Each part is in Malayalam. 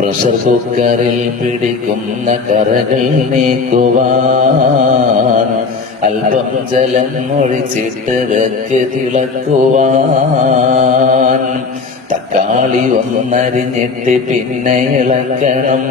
പ്രഷർ കുക്കറിൽ പിടിക്കുന്ന കറകൾ നീക്കുവാൻ അല്പം ജലം ഒഴിച്ചിട്ട് വെക്ക് തിളക്കുവാൻ. തക്കാളി ഒന്നരിഞ്ഞിട്ട് പിന്നെ ഇളക്കണം.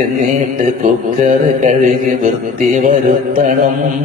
എന്നിട്ട് കുക്കർ കഴുകി വൃത്തി വരുത്തണം.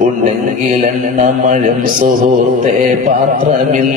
ഉണ്ടെങ്കിലെണ്ണ മഴും സുഹൃത്തെ പാത്രമിൽ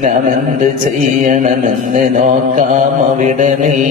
നാം എന്ത് ചെയ്യണമെന്ന് നോക്കാം അവിടമിൽ.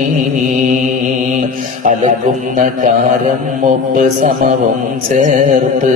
അലക്കുന്ന കാരം ഉപ്പ് സമവും ചേർത്ത്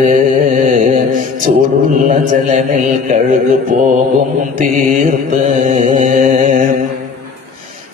ചൂടുള്ള ജലമിൽ കഴുകു പോകും തീർത്ത്.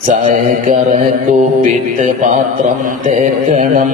ചായക്കറ കൂപ്പിട്ട് പാത്രം തേക്കണം.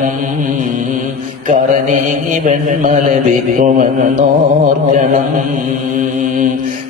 കറനീങ്ങി വെണ്മ ലഭിക്കുമെന്നോർക്കണം.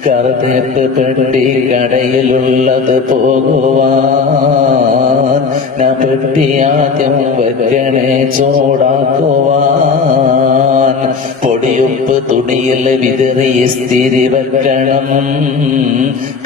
കറുതേപ്പ് പെട്ടി കടയിലുള്ളത് പോകുവാൻ പെട്ടി ആദ്യം വെക്കണേ ചൂടാക്കുവാൻ. പൊടിയുപ്പ് തുണിയിൽ വിതറി ഇസ്തിരി വെക്കണം.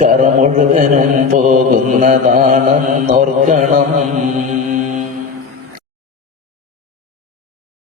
കറ മുഴുവനും പോകുന്നതാണെന്നോർക്കണം.